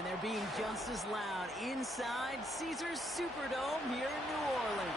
And they're being just as loud inside Caesars Superdome here in New Orleans.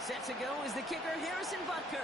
Set to go is the kicker, Harrison Butker.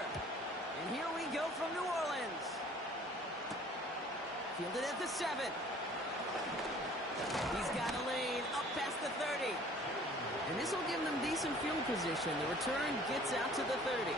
And here we go from New Orleans. Fielded at the 7. He's got a lane up past the 30. And this will give them decent field position. The return gets out to the 30.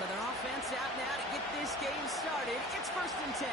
So their offense out now to get this game started. It's 1st and 10.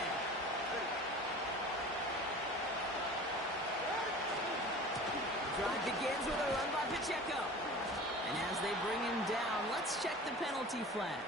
Drive begins with a run by Pacheco. And as they bring him down, let's check the penalty flag.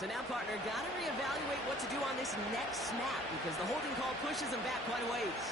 So now, partner, got to reevaluate what to do on this next snap because the holding call pushes him back quite a ways.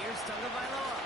Here's Tagovailoa.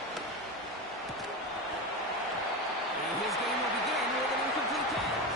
And his game will begin with an incomplete pass.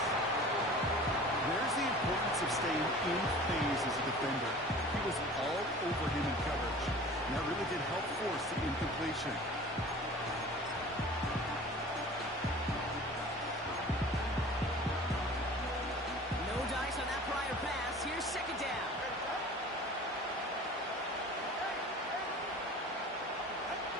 There's the importance of staying in phase as a defender. He was all over him in coverage. And that really did help force the incompletion. No dice on that prior pass. Here's 2nd down.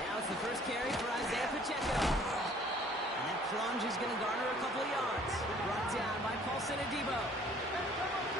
Now it's the first carry for Isaiah Pacheco. And that plunge is going to garner a couple of yards. Brought down by Paulson Adebo.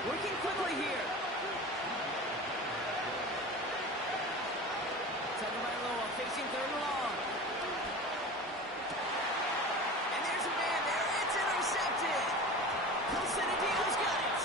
Working quickly here. Tagovailoa facing 3rd and long. And there's a man there. It's intercepted. Paulson Adebo's got it.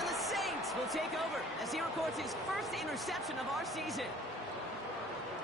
And the Saints will take over as he records his first interception of our season.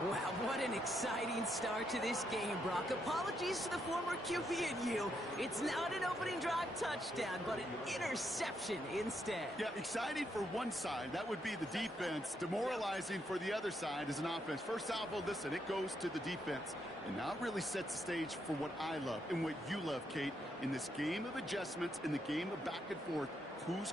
Wow, what an exciting start to this game, Brock. Apologies to the former QB and you. It's not an opening drive touchdown, but an interception instead. Yeah, exciting for one side. That would be the defense. Demoralizing for the other side as an offense. First salvo, listen, it goes to the defense. And now it really sets the stage for what I love and what you love, Kate. In this game of adjustments, in the game of back and forth, who's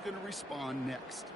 going to respond next?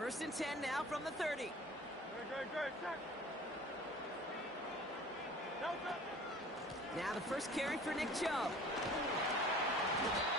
1st and 10 now from the 30. Now the first carry for Nick Chubb.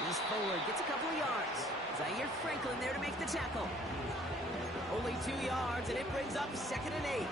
He's forward, gets a couple of yards. Zaire Franklin there to make the tackle. Only 2 yards, and it brings up 2nd and 8.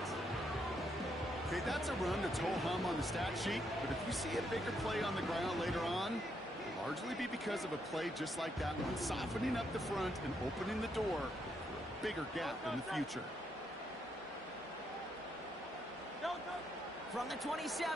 Okay, that's a run that's ho-hum on the stat sheet, but if you see a bigger play on the ground later on, it'll largely be because of a play just like that one, softening up the front and opening the door for a bigger gap in the future. From the 27.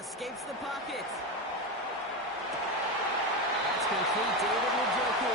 Escapes the pocket. That's complete, David Njoku.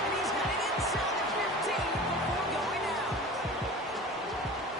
And he's got it inside the 15 before going out.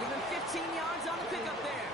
Give him 15 yards on the pickup there.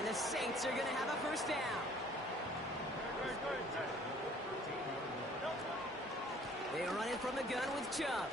And the Saints are going to have a 1st down. They run it from the gun with Chubb.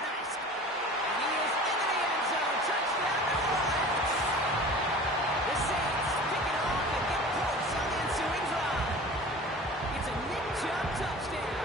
Nice. And he is into the end zone. Touchdown, New Orleans. The Saints pick it off and get points on the ensuing drive. It's a Nick Chubb touchdown.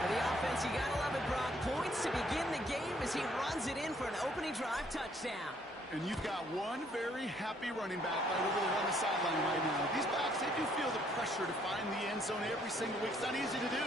For the offense, you gotta love it, Brock. Points to begin the game as he runs it in for an opening drive touchdown. And you've got one very happy running back right over there on the sideline right now. These backs, they do feel the pressure to find the end zone every single week. It's not easy to do.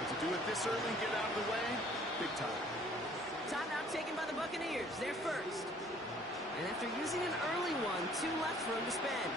But to do it this early and get out of the way, big time. Timeout taken by the Buccaneers. They're first. And after using an early one, 2 left for him to spend.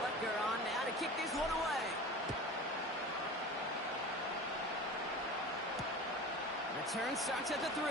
Butker on now to kick this one away. Return starts at the 3.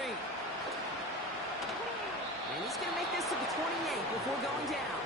And he's going to make this to the 28 before going down.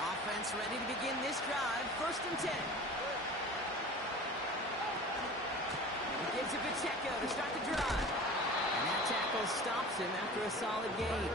Offense ready to begin this drive. 1st and 10. He gives it Pacheco to start the drive. And that tackle stops him after a solid gain.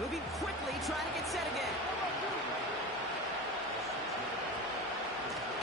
Moving quickly, trying to get set again.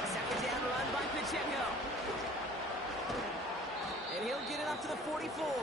Second down run by Pacheco. And he'll get it up to the 44. All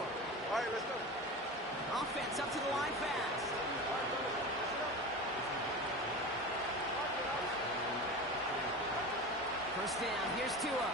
right, let's go. Offense up to the line fast. First down, here's Tua.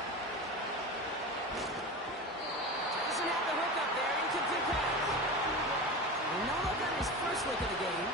Doesn't have the hook up there, incomplete pass. No look on his first look of the game,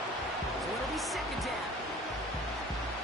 so it'll be 2nd down.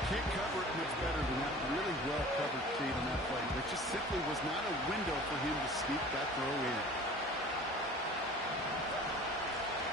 Can't cover it much better than that. Really well covered, Kate, on that play. There just simply was not a window for him to sneak that throw in.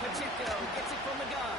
Pacheco gets it from the gun.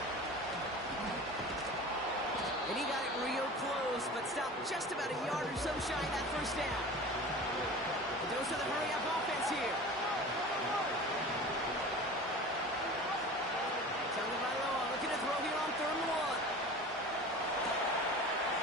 And he got it real close, but stopped just about a yard or so shy of that first down. Those are the hurry-up offense here. Tagovailoa looking to throw here on 3rd and 1.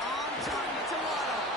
On target to Waddle.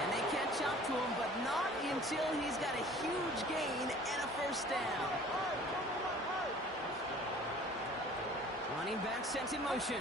And they catch up to him, but not until he's got a huge gain and a first down. Running back sent in motion.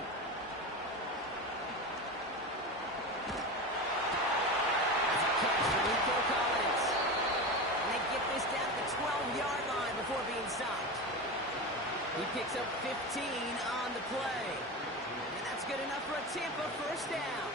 Before being stopped. He picks up 15 on the play. And that's good enough for a Tampa first down.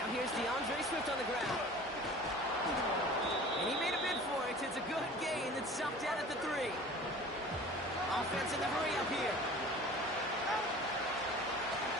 Now here's DeAndre Swift on the ground. And he made a bid for it. It's a good gain that's stopped down at the 3. Offense in the hurry up here.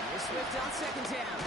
Here's Swift on 2nd down.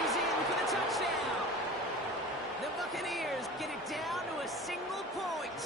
He's in for the touchdown. The Buccaneers get it down to a single point.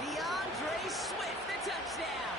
DeAndre Swift, the touchdown.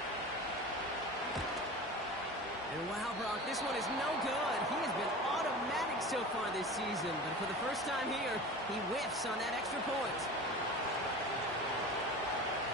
And wow, Brock, this one is no good. He has been automatic so far this season, but for the first time here, he whiffs on that extra point.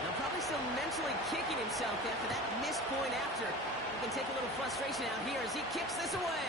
Now probably still mentally kicking himself after that missed point after. He can take a little frustration out here as he kicks this away.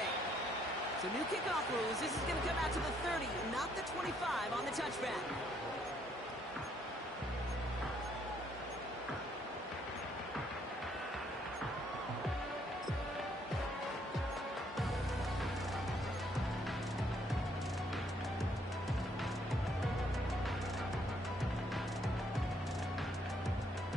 So new kickoff rules. This is going to come out to the 30, not the 25 on the touchback.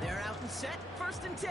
They're out and set. 1st and 10.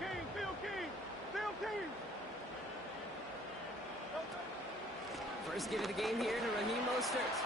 King, Phil King, Phil King. First give of the game here to Raheem Mostert.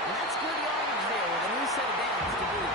And that's good yardage there with a new set of downs to boot.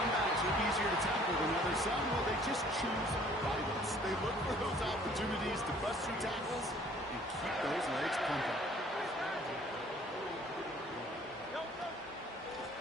Some backs are easier to tackle than others. Some, well, they just choose violence. They look for those opportunities to bust through tackles and keep those legs pumping.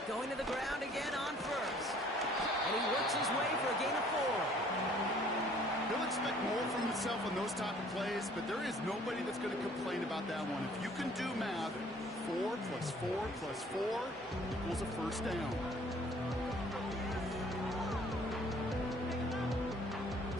Going to the ground again on 1st. And he works his way for a gain of 4. He'll expect more from himself on those type of plays, but there is nobody that's going to complain about that one. If you can do math, 4 plus 4 plus 4 equals a first down.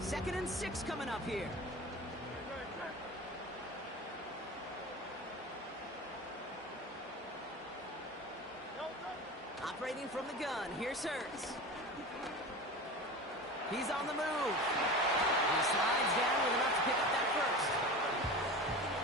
2nd and 6 coming up here. Operating from the gun, here's Hurts. He's on the move. He slides down with enough to pick up that first.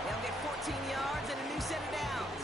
They'll get 14 yards and a new set of downs.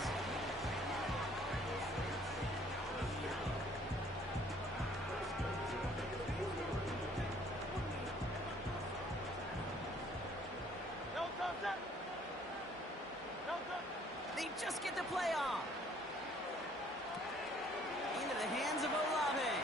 They just get the play off. Into the hands of Olave.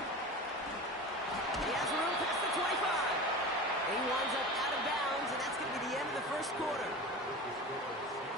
He has room past the 25. He winds up out of bounds, and that's going to be the end of the first quarter.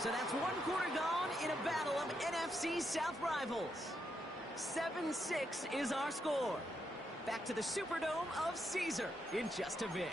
So that's one quarter gone in a battle of NFC South rivals. 7-6 is our score. Back to the Superdome of Caesar in just a bit.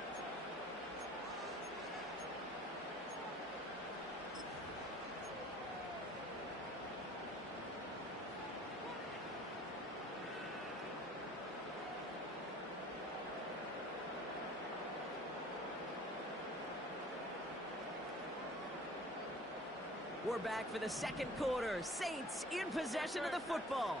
We're back for the second quarter. Saints in possession of the football.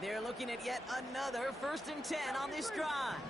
They're looking at yet another 1st and 10 on this drive.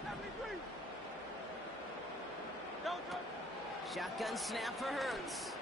Shotgun snap for Hurts.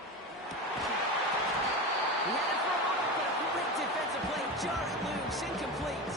Ran it for a moment, but a great defensive play. Jar it loose, incomplete.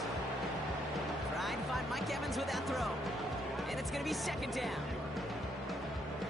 Trying to find Mike Evans with that throw. And it's going to be 2nd down.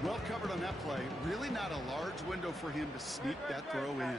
Well covered on that play. Really not a large window for him to sneak that throw in.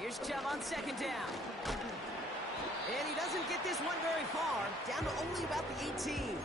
Here's Chubb on 2nd down. And he doesn't get this one very far. Down to only about the 18.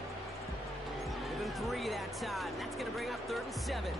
Given 3 that time. That's going to bring up 3rd and 7.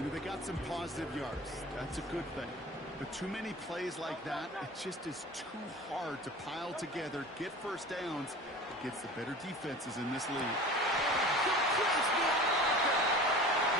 You know, they got some positive yards. That's a good thing. But too many plays like that, it just is too hard to pile together, get 1st downs against the better defenses in this league.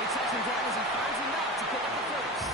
He touches him down as he finds enough to pick up the 1st.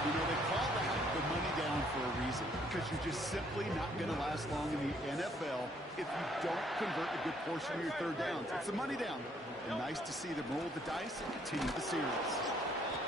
You know, they call that the money down for a reason, because you're just simply not going to last long in the NFL if you don't convert a good portion of your 3rd downs. It's a money down. And nice to see them roll the dice and continue the series.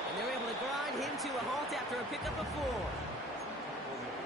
And they're able to grind him to a halt after a pickup of 4.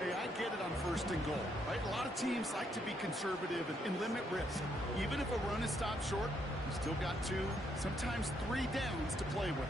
Hey, I get it on 1st and goal, right? A lot of teams like to be conservative and limit risk. Even if a run is stopped short, you still got 2, sometimes 3 downs to play with.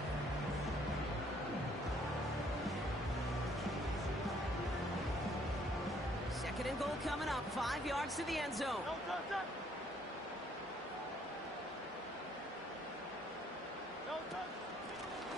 Second and goal coming up. 5 yards to the end zone.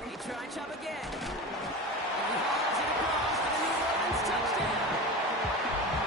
He tried Chubb again. And he hauls it across for the New Orleans touchdown.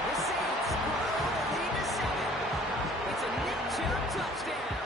The Saints grow the lead to 7. It's a Nick Chubb touchdown.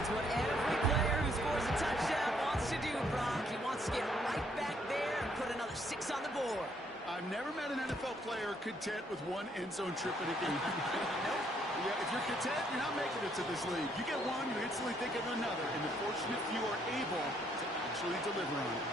It's what every player who scores a touchdown wants to do, Brock. He wants to get right back there and put another 6 on the board. I've never met an NFL player content with 1 end zone trip in a game. Yeah, if you're content, you're not making it to this league. You get 1, you instantly think of another, and the fortunate few are able to actually deliver on it.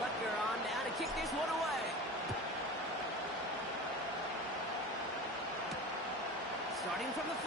Butker on now to kick this one away. Starting from the 5.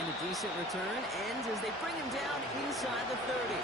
And a decent return ends as they bring him down inside the 30.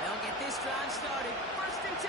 They'll get this drive started. 1st and 10.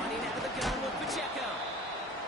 Running out of the gun with Pacheco.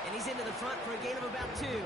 And he's into the front for a gain of about 2. You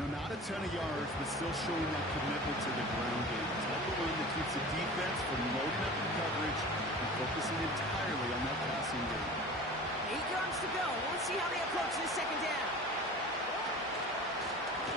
know, not a ton of yards, but still showing that commitment to the ground game. Type of run that keeps the defense from loading up in coverage and focusing entirely on that passing game. 8 yards to go. Let's see how they approach this 2nd down.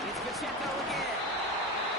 It's Pacheco again.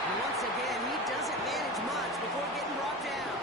And once again, he doesn't manage much before getting brought down.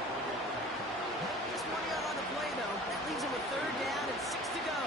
Just 1 yard on the play, though. That leaves him with 3rd down and 6 to go.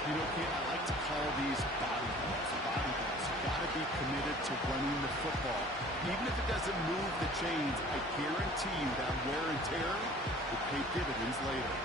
You know, Kate, I like to call these body balls. Body balls. You got to be committed to running the football. Even if it doesn't move the chains, I guarantee you that wear and tear will pay dividends later.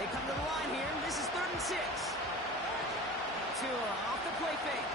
They come to the line here. This is 3rd and 6. Tua off the play fake.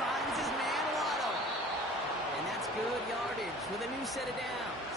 Finds his man Waddle. And that's good yardage with a new set of downs.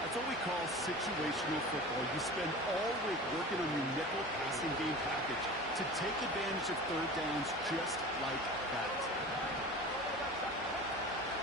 That's what we call situational football. You spend all week working on your nickel passing game package to take advantage of 3rd downs just like that.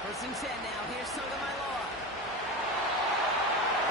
1st and 10 now. Here's Tagovailoa.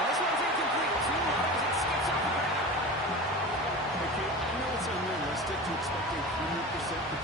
This one's incomplete. Too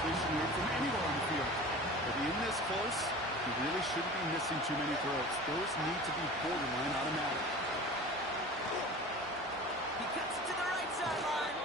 completion rate from anywhere on the field. But in this close, he really shouldn't be missing too many throws. Those need to be borderline automatic. He cuts it to the right sideline.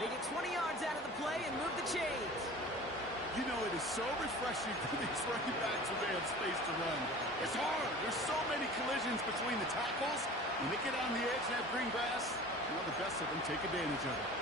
They get 20 yards out of the play and move the chains. You know, it is so refreshing for these running backs when they have space to run. It's hard. There's so many collisions between the tackles. When they get on the edge and have green grass, the best of them take advantage of it.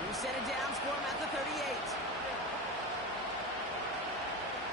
New set of downs for him at the 38.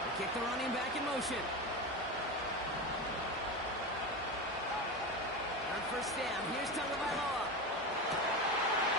They kick the running back in motion. On first down, here's Tagovailoa.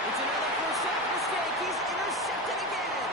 It's another first half mistake. He's intercepted again.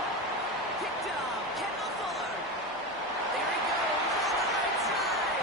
Picked off. Kendall Fuller. There he goes on the right side.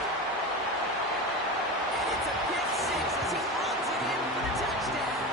And it's a pick six as he runs it in for the touchdown.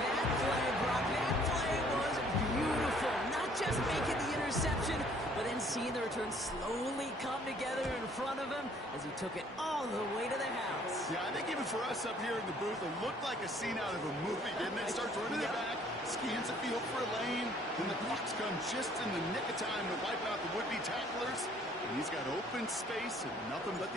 That play, Brock, that play was beautiful. Not just making the interception, but then seeing the return slowly come together in front of him as he took it all the way to the house. Yeah, I think even for us up here in the booth, it looked like a scene out of a movie, didn't it? Starts running it back, scans the field for a lane, then the blocks come just in the nick of time to wipe out the would-be tacklers, and he's got open space and nothing but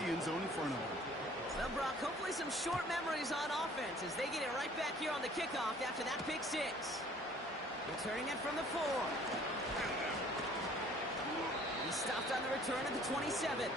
the end zone in front of him. Well, Brock, hopefully some short memories on offense as they get it right back here on the kickoff after that pick six. Returning it from the 4. He stopped on the return at the 27.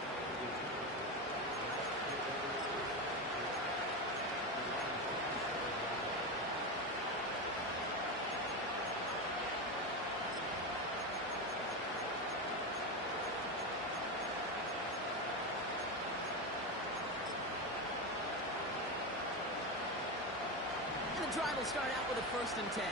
And the drive will start out with a 1st and 10.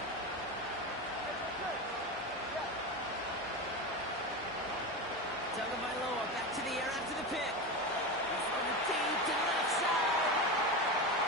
Tagovailoa back to the air after the pick. He's on the deep to the left side.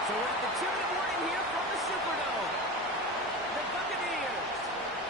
So we're at the 2-minute warning here from the Superdome. The Buccaneers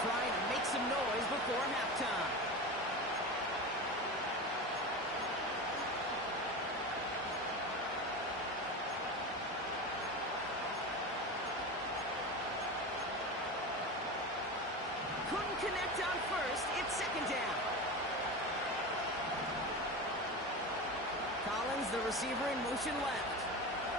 trying to make some noise before halftime. Couldn't connect on first. It's 2nd down. Collins, the receiver, in motion left.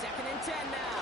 2nd and 10 now.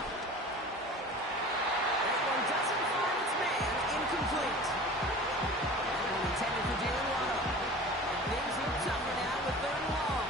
That one doesn't find its man. Incomplete. That one intended for Jalen Waddle. And things look tougher now with 3rd and long.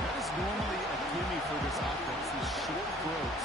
That is normally a gimme for this offense, these short throws.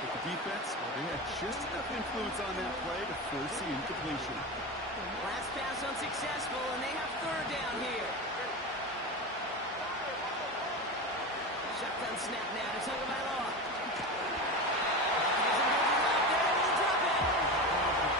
But the defense, well, they had just enough influence on that play to force the incompletion. Last pass unsuccessful, and they have 3rd down here. Shotgun snap now to Tagovailoa. He's moving up there, and he'll drop it.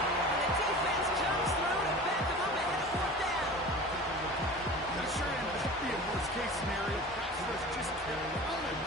And the defense jumps through to back him up ahead of 4th down. That sure ended up being worst-case scenario. Pass rush just kept coming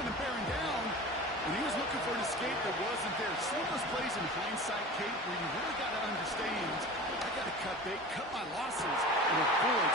and bearing down, and he was looking for an escape that wasn't there. Some of those plays in hindsight, Kate, where you really got to understand, I got to cut bait, cut my losses, and avoid.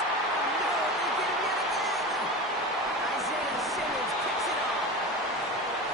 No, they get him yet again. Isaiah Simmons kicks it off.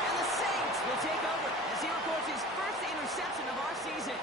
And the Saints will take over as he records his first interception of our season.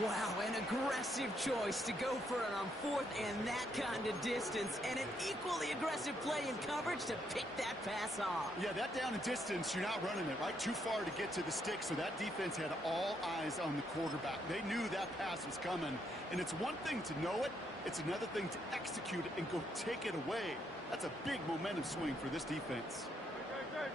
Wow, an aggressive choice to go for it on 4th and that kind of distance, and an equally aggressive play in coverage to pick that pass off. Yeah, that down and distance, you're not running it, right? Too far to get to the stick, so that defense had all eyes on the quarterback. They knew that pass was coming, and it's one thing to know it, it's another thing to execute it and go take it away. That's a big momentum swing for this defense.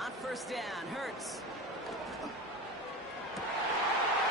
On 1st down, Hurts.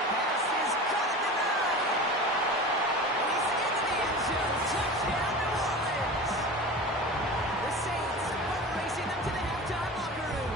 Pass is caught at the 9. And he's into the end zone. Touchdown, New Orleans. The Saints are racing them to the halftime locker room.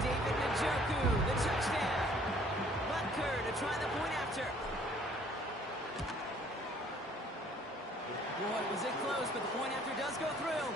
David Njoku, the touchdown. Butker to try the point after. Boy, was it close, but the point after does go through.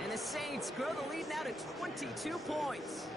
And the Saints grow the lead now to 22 points.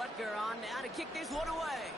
Butker on now to kick this one away.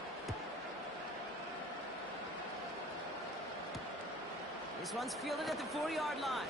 This one's fielded at the 4-yard line.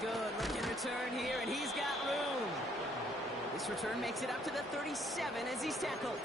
Good looking return here, and he's got room. This return makes it up to the 37 as he's tackled.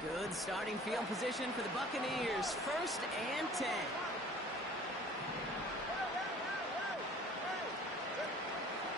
Good starting field position for the Buccaneers. 1st and 10.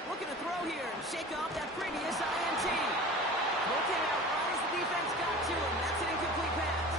Looking to throw here and shake off that previous INT. Looking out right as the defense got to him. That's an incomplete pass.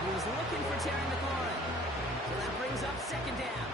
He was looking for Terry McLaurin. So that brings up 2nd down.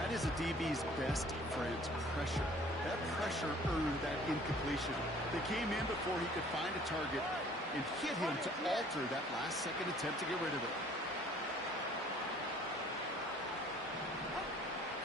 That is a DB's best friend, pressure. That pressure earned that incompletion. They came in before he could find a target and hit him to alter that last-second attempt to get rid of it.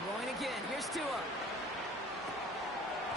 Going again. Here's Tua.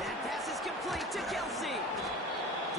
That pass is complete to Kelsey.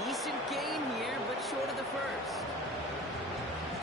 Decent gain here, but short of the first.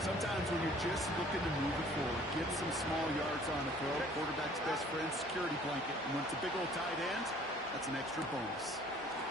Sometimes when you're just looking to move it forward, get some small yards on the throw, quarterback's best friend, security blanket. And when it's a big old tight end, that's an extra bonus.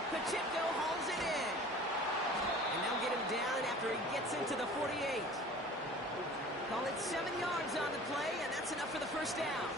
Pacheco hauls it in. And they'll get him down after he gets into the 48. Call it 7 yards on the play, and that's enough for the 1st down.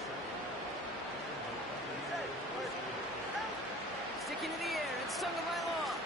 Sticking in the air, it's Tagovailoa.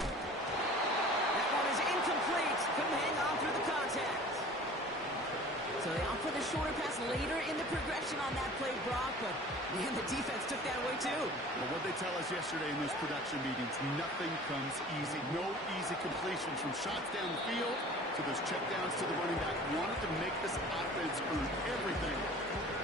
That one is incomplete. Couldn't hang on through the contact. So they opt for the shorter pass later in the progression on that play, Brock, but man, the defense took that away too. Well, what they tell us yesterday in those production meetings, nothing comes easy. No easy completions from shots down the field to those checkdowns to the running back. Wanted to make this offense earn everything.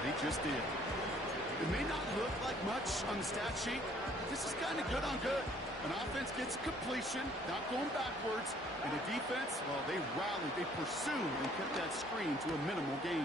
They just did. It may not look like much on the stat sheet. This is kind of good on good. An offense gets completion, not going backwards, and the defense, well, they rallied, they pursued, and kept that screen to a minimal gain.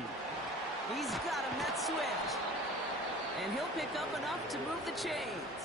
He's got him, that switch. And he'll pick up enough to move the chains.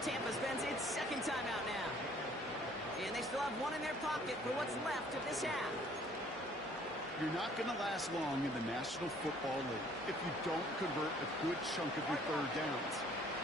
Tampa spends its 2nd timeout now. And they still have one in their pocket for what's left of this half. You're not going to last long in the National Football League if you don't convert a good chunk of your 3rd downs.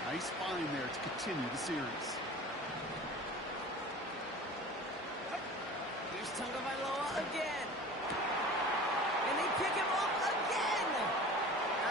Nice find there to continue the series. Here's Tagovailoa again. And they pick him off again.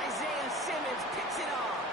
Isaiah Simmons picks it off.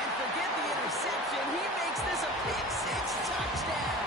And forget the interception. He makes this a pick-6 touchdown.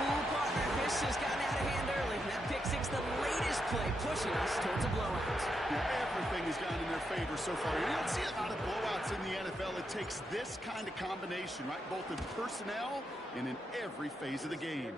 Ooh, partner, this has gotten out of hand early. That pick-6, the latest play, pushing us towards a blowout. Yeah, everything has gone in their favor so far. You don't see a lot of blowouts in the NFL. It takes this kind of combination, right? Both in personnel and in every phase of the game.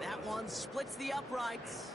That one splits the uprights.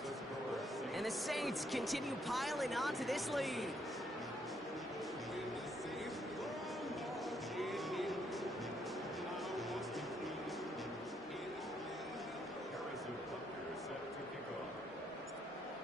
And the Saints continue piling onto this lead.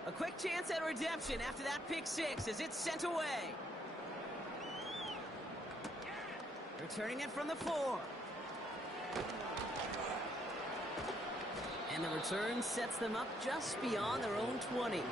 A quick chance at redemption after that pick-6 as it's sent away. Returning it from the 4. And the return sets them up just beyond their own 20.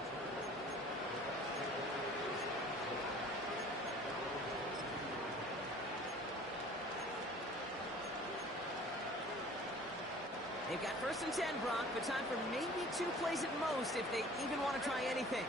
They've got 1st and 10, Brock, but time for maybe 2 plays at most if they even want to try anything.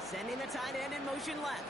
Sending the tight end in motion left.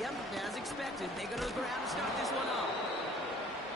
Yep, as expected, they go to the ground to start this one off.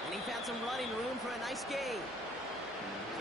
And he found some running room for a nice gain.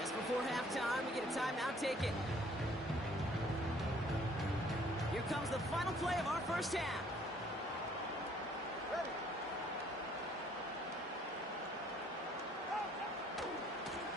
Just before halftime, we get a timeout taken. Here comes the final play of our 1st half.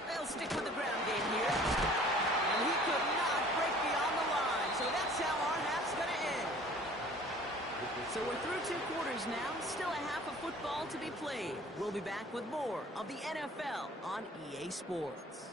They'll stick with the ground game here. And he could not break beyond the line, so that's how our half's going to end. So we're through 2 quarters now, still a half of football to be played. We'll be back with more of the NFL on EA Sports.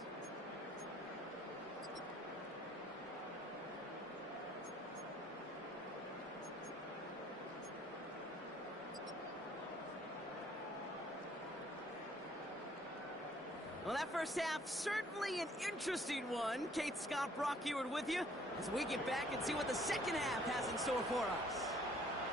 Well, that first half, certainly an interesting one. Kate, Scott, Brock Ewart with you as we get back and see what the second half has in store for us.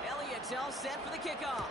Elliott's all set for the kickoff.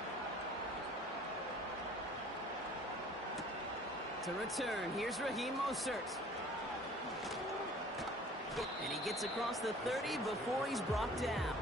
To return, here's Raheem Mostert. And he gets across the 30 before he's brought down.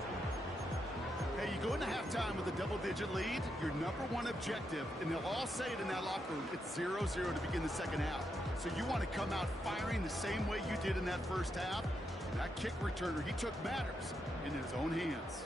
Hey, you go into halftime with a double-digit lead, your number one objective, and they'll all say it in that locker room, it's 0-0 to begin the second half. So you want to come out firing the same way you did in that first half. And that kick returner, he took matters in his own hands.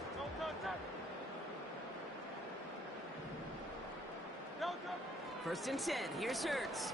First and 10, here's Hurts.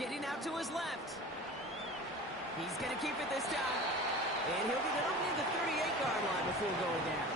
Getting out to his left. He's going to keep it this time. And he'll get it up near the 38-yard line before going down.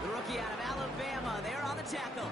The rookie out of Alabama, there on the tackle.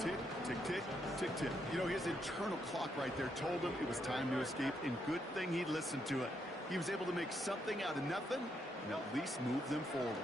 Tick, tick, tick, tick, tick. You know, his internal clock right there told him it was time to escape, and good thing he listened to it. He was able to make something out of nothing and at least move them forward.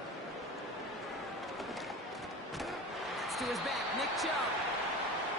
That's to his back, Nick Chubb.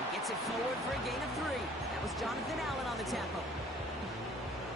He gets it forward for a gain of 3. That was Jonathan Allen on the tackle.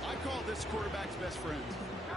I call this quarterback's best friend.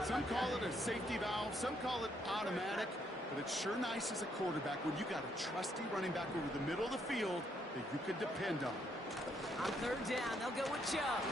Some call it a safety valve, some call it automatic, but it's sure nice as a quarterback when you got a trusty running back over the middle of the field that you can depend on. On third down, they'll go with Chubb.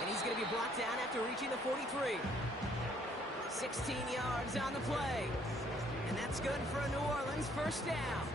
And he's going to be brought down after reaching the 43. 16 yards on the play. And that's good for a New Orleans first down.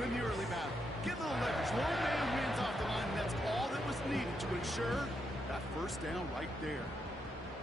Win the early battle. Get a little leverage. One man wins off the line, and that's all that was needed to ensure that first down right there.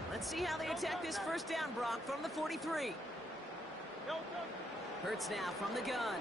Let's see how they attack this first down, Brock, from the 43. Hurts now from the gun.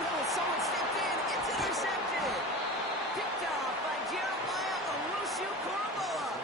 Oh, someone stepped in. It's intercepted. Picked off by Jeremiah Owusu-Koramoah.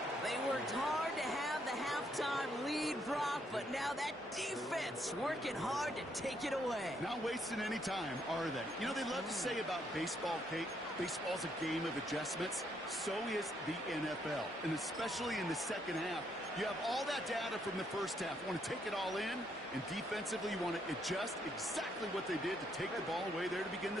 They worked hard to have the halftime lead, Brock, but now that defense working hard to take it away. Not wasting any time, are they? You know, they love to say about baseball, Kate, baseball's a game of adjustments. So is the NFL, and especially in the second half. You have all that data from the first half. You want to take it all in, and defensively you want to adjust exactly what they did to take the ball away there to begin the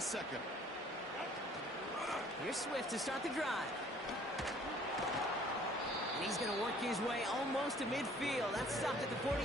second. Here's Swift to start the drive. And he's going to work his way almost to midfield. That's stopped at the 48.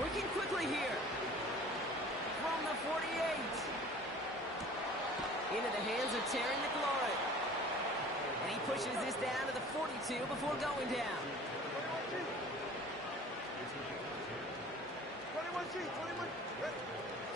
Working quickly here. From the 48. Into the hands of Terry McLaurin. And he pushes this down to the 42 before going down. 21.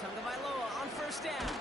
Tagovailoa on first down.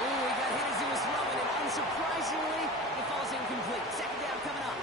Ooh, he got hit as he was throwing, and unsurprisingly, it falls incomplete. Second down coming up.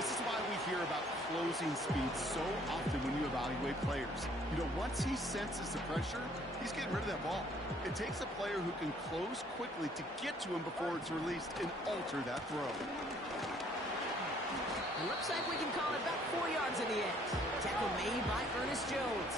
This is why we hear about closing speed so often when you evaluate players. You know, once he senses the pressure, he's getting rid of that ball. It takes a player who can close quickly to get to him before it's released and alter that throw. It looks like we can call it about 4 yards in the end. Tackle made by Ernest Jones.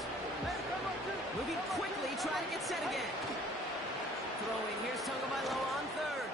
Moving quickly, trying to get set again. Throwing, here's Tagovailoa on third.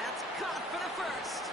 That's caught for the first.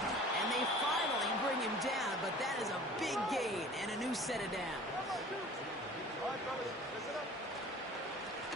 And they finally bring him down, but that is a big gain and a new set of downs.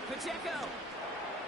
Pacheco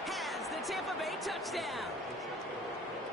has the Tampa Bay touchdown.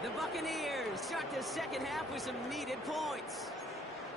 The Buccaneers start the second half with some needed points.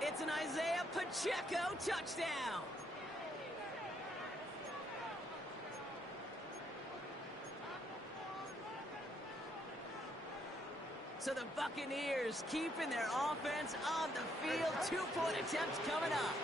It's an Isaiah Pacheco touchdown. So the Buccaneers keeping their offense on the field. 2-point attempts coming up.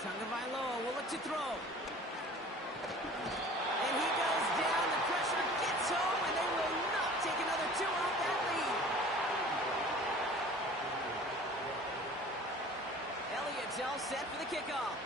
Tagovailoa will look to throw. And he goes down. The pressure gets home, and they will not take another 2 off that lead. Elliott's all set for the kickoff.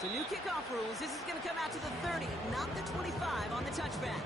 So new kickoff rules. This is going to come out to the 30, not the 25 on the touchback.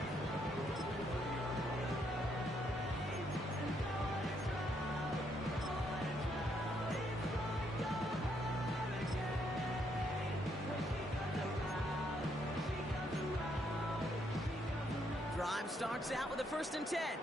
Drive starts out with a 1st and 10.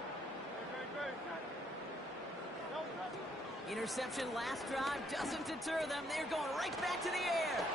Interception last drive doesn't deter them. They're going right back to the air.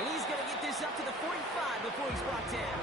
And he's going to get this up to the 45 before he's brought down.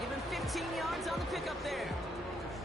Give him 15 yards on the pickup there.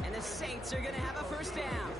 And the Saints are going to have a first down.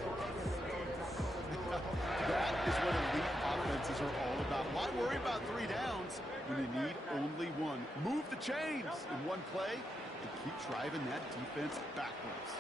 That is what elite offenses are all about. Why worry about 3 downs when you need only 1? Move the chains in one play and keep driving that defense backwards.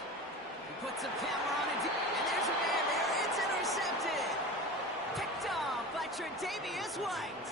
He puts some power on it, and there's a man there. It's intercepted. Picked off by Tre'Davious White.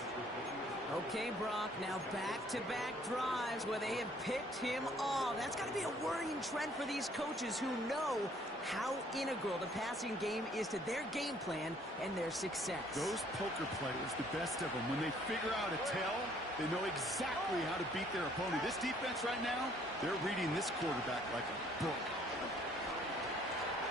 Okay, Brock, now back-to-back drives where they have picked him off. That's got to be a worrying trend for these coaches who know how integral the passing game is to their game plan and their success. Those poker players, the best of them, when they figure out a tell, they know exactly how to beat their opponent. This defense right now, they're reading this quarterback like a book.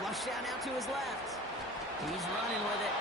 Flush down out to his left. He's running with it.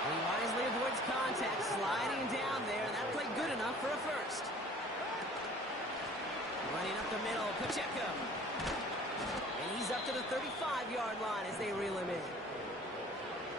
He wisely avoids contact, sliding down there. That played good enough for a first. Running up the middle, Pacheco. And he's up to the 35-yard line as they reel him in.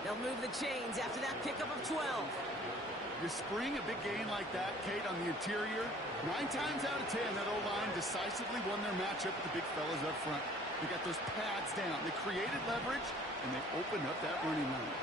They'll move the chains after that pickup of 12. You spring a big gain like that, Kate, on the interior, 9 times out of 10, that O-line decisively won their matchup with the big fellas up front. They got those pads down. They created leverage, and they opened up that running line.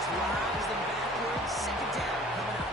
Drives them backwards. Second down coming up.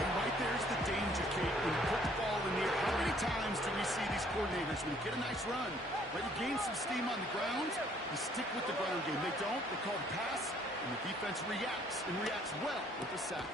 And right there's the danger, Kate. When you put the ball in the air, how many times do we see these coordinators, when you get a nice run, right, you gain some steam on the ground, you stick with the ground game. They don't. They call the pass, and the defense reacts, and reacts well with the sack.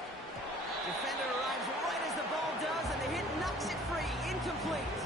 Defender arrives right as the ball does, and the hit knocks it free. Incomplete.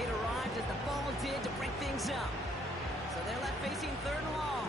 Hit arrived as the ball did to break things up. So they're left facing 3rd and long.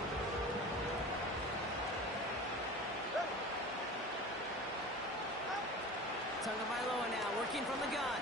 Tagovailoa now working from the gun.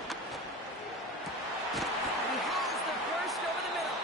He has the first over the middle.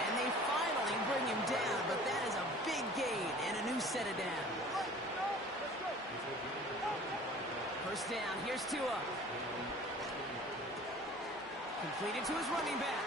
And they finally bring him down, but that is a big gain and a new set of downs. First down, here's Tua. Completed to his running back.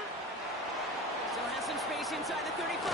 Still has some space inside the 35.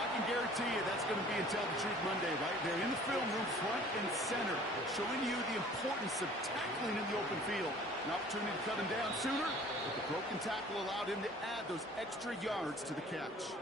I can guarantee you that's going to be until the Truth Monday, right? They're in the film room front and center, showing you the importance of tackling in the open field. An opportunity to cut him down sooner, but the broken tackle allowed him to add those extra yards to the catch.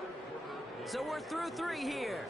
So we're through 3 here.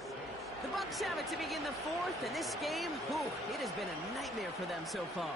The Bucs have it to begin the 4th, and this game, it has been a nightmare for them so far.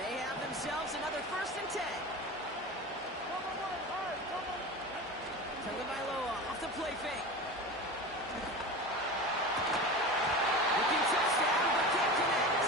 They have themselves another 1st and 10. Tagovailoa off the play fake. Looking touchdown, but can't connect.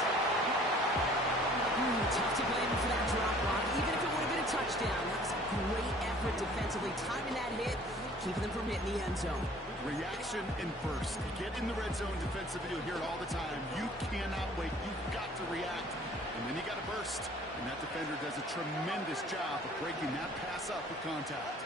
Tough to blame him for that drop, Rock. Even if it would have been a touchdown, that was a great effort defensively, timing that hit, keeping them from hitting the end zone. Reaction and burst. You get in the red zone defensively, you'll hear it all the time. You cannot wait. You've got to react. And then you got to burst. And that defender does a tremendous job of breaking that pass up with contact.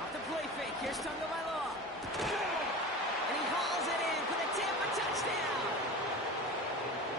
Off the play fake. Here's Tagovailoa. And he hauls it in for the Tampa touchdown.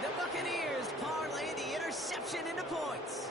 The Buccaneers parlay the interception into points.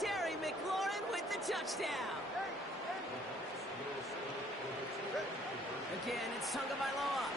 Terry McLaurin with the touchdown. Again, it's Tagovailoa.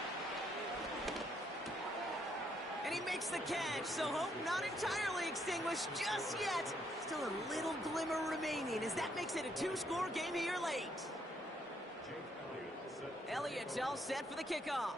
And he makes the catch, so hope not entirely extinguished just yet. Still a little glimmer remaining as that makes it a 2-score game here late. Elliott's all set for the kickoff.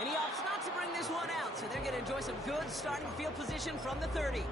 And he opts not to bring this one out, so they're going to enjoy some good starting field position from the 30.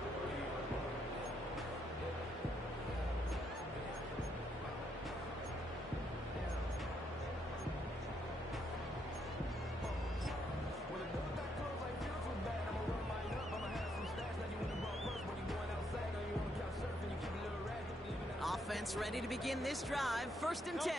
Offense ready to begin this drive. 1st and 10.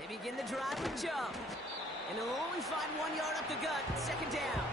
They begin the drive with Chubb. And he'll only find 1 yard up the gut. 2nd down.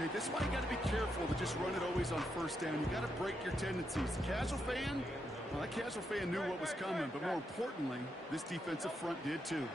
Okay, this is why you got to be careful to just run it always on first down. You got to break your tendencies. The casual fan, well, that casual fan knew what was coming, but more importantly, this defensive front did too.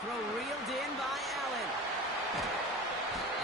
Throw reeled in by Allen.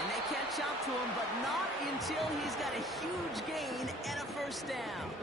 And they catch up to him, but not until he's got a huge gain and a first down.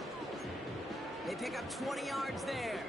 They pick up 20 yards there.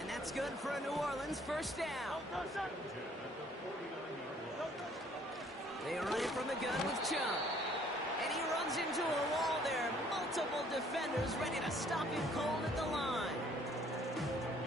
And that's good for a New Orleans first down. They run it from the gun with Chubb. And he runs into a wall there. Multiple defenders ready to stop him cold at the line.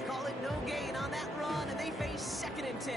Call it no gain on that run, and they face 2nd and 10.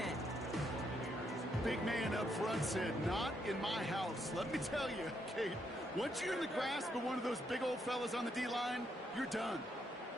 Big man up front said, not in my house. Let me tell you, Kate, once you're in the grasp of one of those big old fellas on the D-line, you're done.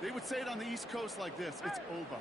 They would say it on the East Coast like this. It's over.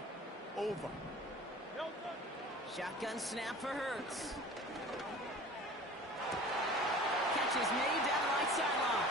Over. Shotgun snap for Hurts. Catch is made down the right sideline.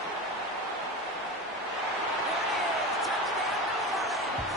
There it is. Touchdown, New Orleans.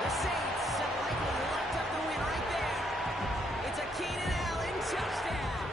The Saints have likely locked up the win right there. It's a Keenan Allen touchdown.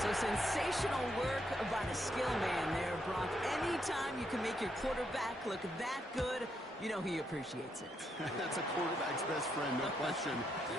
So sensational work by the skill man there, Brock. Anytime you can make your quarterback look that good, you know he appreciates it. That's a quarterback's best friend, no question.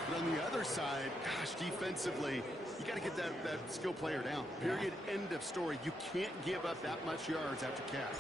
But on the other side, gosh, defensively, you got to get that skill player down. Period. End of story. You can't give up that much yards after catch.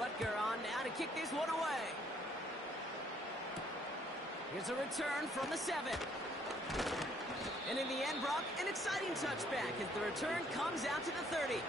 Butker on now to kick this one away. Here's a return from the 7. And in the end, Brock, an exciting touchback as the return comes out to the 30.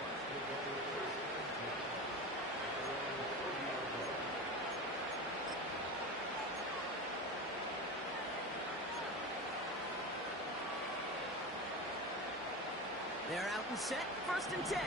They're out and set, 1st and 10.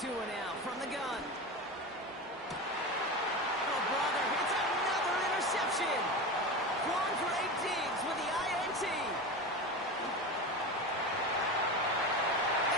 Two and out from the gun. Oh, brother, it's another interception. One for 8 Diggs with the INT.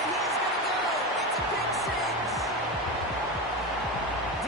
And he's going to go. It's a pick 6.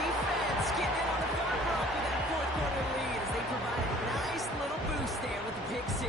Defense getting in on the far block with that 4th quarter lead as they provide a nice little boost there with the pick 6.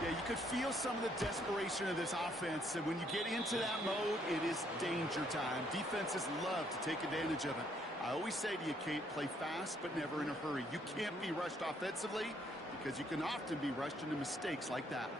Yeah, you could feel some of the desperation of this offense, and when you get into that mode, it is danger time. Defenses love to take advantage of it. I always say to you, Kate, play fast but never in a hurry. You can't be rushed offensively because you can often be rushed into mistakes like that.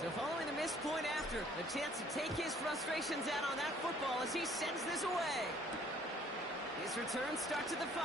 So following the missed point after, the chance to take his frustrations out on that football as he sends this away. His return starts at the 5.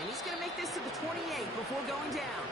And he's going to make this to the 28 before going down.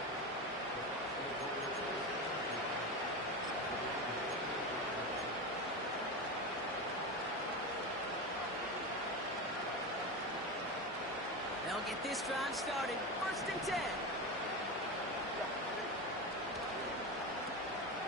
They'll get this drive started. 1st and 10.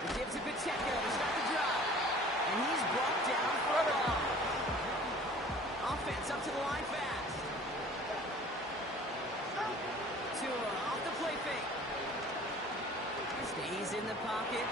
He gives it Pacheco to start the drive. And he's brought down for a loss. Offense up to the line fast. Tua off the play fake. Stays in the pocket.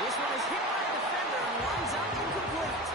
This one is hit by a defender and winds up incomplete.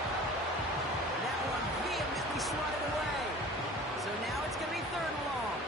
That one vehemently swatted away. So now it's going to be 3rd and long.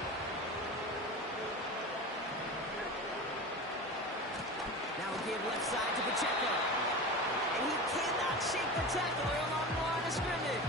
Now we give left side to Pacheco. And he cannot shake the tackler along the line of scrimmage.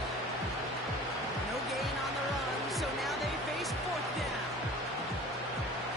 No gain on the run, so now they face 4th down.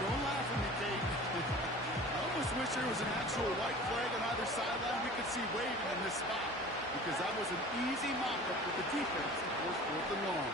Don't laugh at me, Kate. I almost wish there was an actual white flag on either sideline we could see waving in this spot, because that was an easy mock-up with the defense to force 4th and long.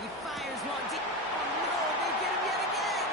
He fires one deep. Oh, no, they get him yet again.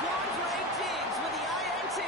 One for 8 Diggs with the INT.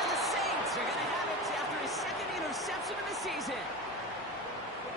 And the Saints are going to have it after his 2nd interception of the season.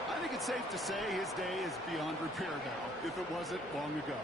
I think it's safe to say his day is beyond repair now, if it wasn't long ago.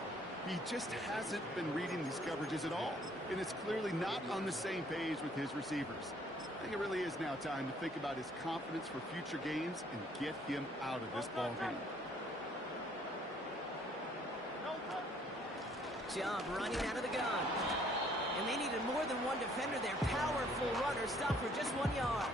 He just hasn't been reading these coverages at all, and it's clearly not on the same page with his receivers. I think it really is now time to think about his confidence for future games and get him out of this ball game. Chubb running out of the gun. And they needed more than one defender there. Powerful runner, stop for just 1 yard.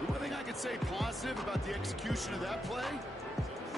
The one thing I could say positive about the execution of that play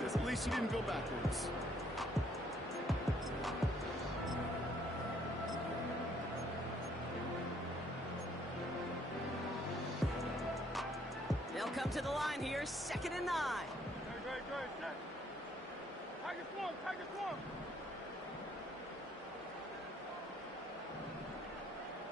is at least he didn't go backwards. They'll come to the line here, 2nd and 9. Great, set. Tiger swarm.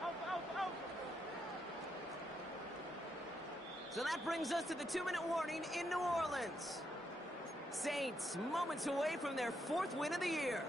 Out. So that brings us to the 2-minute warning in New Orleans. Saints moments away from their 4th win of the year.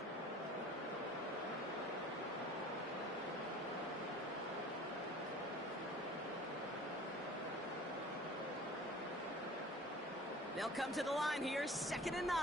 They'll come to the line here, 2nd and 9.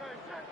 Great, set.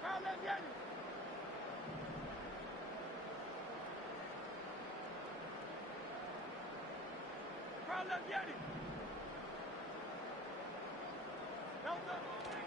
Crowd left Yeti.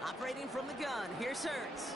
Operating from the gun, here's Hurts.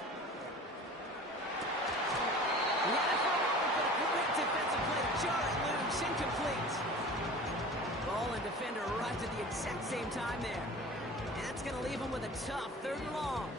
Live for a moment, but a great defensive play to jar it loose, incomplete. Ball and defender arrived at the exact same time there. And that's going to leave him with a tough 3rd and long.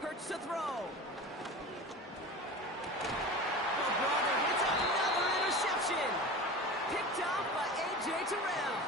Hurts to throw. Oh, brother, it's another interception. Picked off by A.J. Terrell.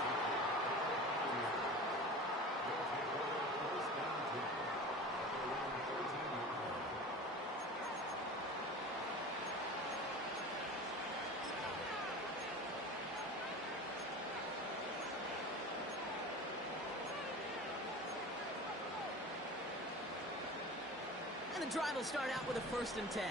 And the drive will start out with a 1st and 10.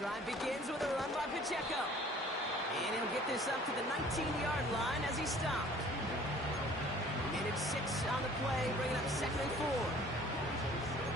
Drive begins with a run by Pacheco. And he'll get this up to the 19-yard line as he stopped. Minute 6 on the play, bringing up 2nd and 4.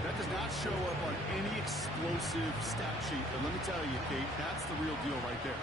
That does not show up on any explosive stat sheet, but let me tell you, Kate, that's the real deal right there.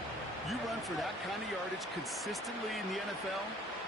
You run for that kind of yardage consistently in the NFL,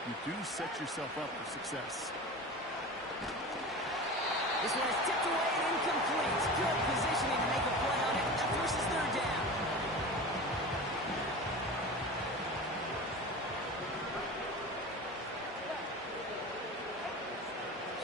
you do set yourself up for success. This one is tipped away and incomplete. Good positioning to make a play on it. That forces 3rd down.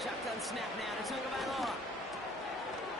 Shotgun snap now to Tagovailoa.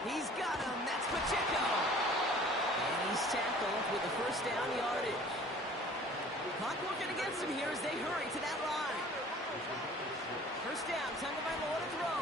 He's got him. That's Pacheco. And he's tackled with the 1st down yardage. Clock working against him here as they hurry to that line. 1st down, Tagovailoa to throw.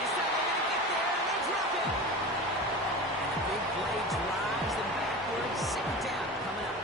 This time they're going to get there, and they drop it. And the big play drives them backwards. 2nd down coming up.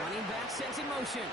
Running back sent in motion.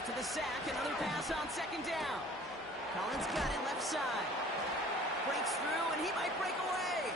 After the sack, another pass on 2nd down. Collins got it left side. Breaks through, and he might break away.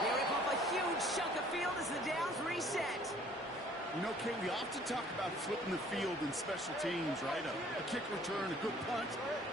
They rip up a huge chunk of field as the downs reset. You know, Kate, we often talk about flipping the field in special teams, right? A kick return, a good punt.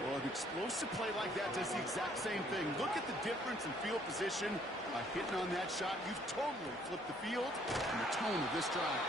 Well, an explosive play like that does the exact same thing. Look at the difference in field position. By hitting on that shot, you've totally flipped the field and the tone of this drive.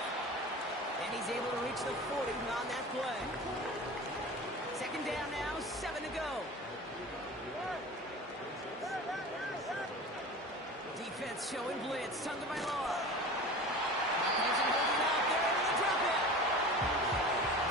And he's able to reach the 40 on that play. 2nd down now, 7 to go. Defense showing blitz. Tagovailoa. Isn't holding up. They're able to drop it.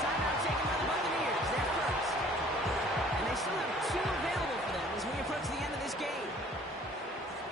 Timeout taken by the Buccaneers. They're first. And they still have 2 available for them as we approach the end of this game.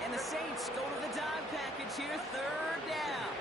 And the Saints go to the dive package here. 3rd down.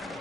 Again,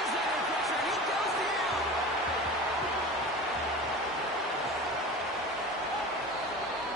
he's under pressure, and he goes down.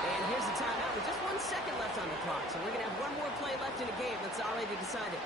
And here's the timeout with just 1 second left on the clock. So we're going to have one more play left in a game that's already decided.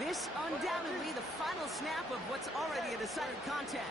This undoubtedly the final snap of what's already a decided contest.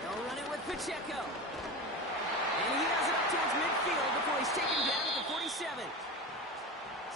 They'll run it with Pacheco. And he has it up towards midfield before he's taken down at the 47.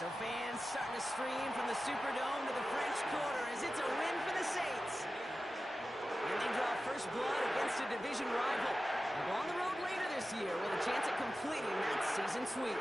So fans starting to stream from the Superdome to the French Quarter as it's a win for the Saints. And they draw first blood against a division rival. They'll go on the road later this year with a chance at completing that season sweep.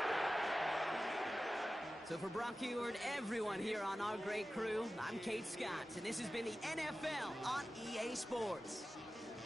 So for Brock Huard, everyone here on our great crew, I'm Kate Scott, and this has been the NFL on EA Sports.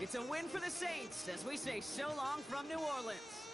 It's a win for the Saints as we say so long from New Orleans.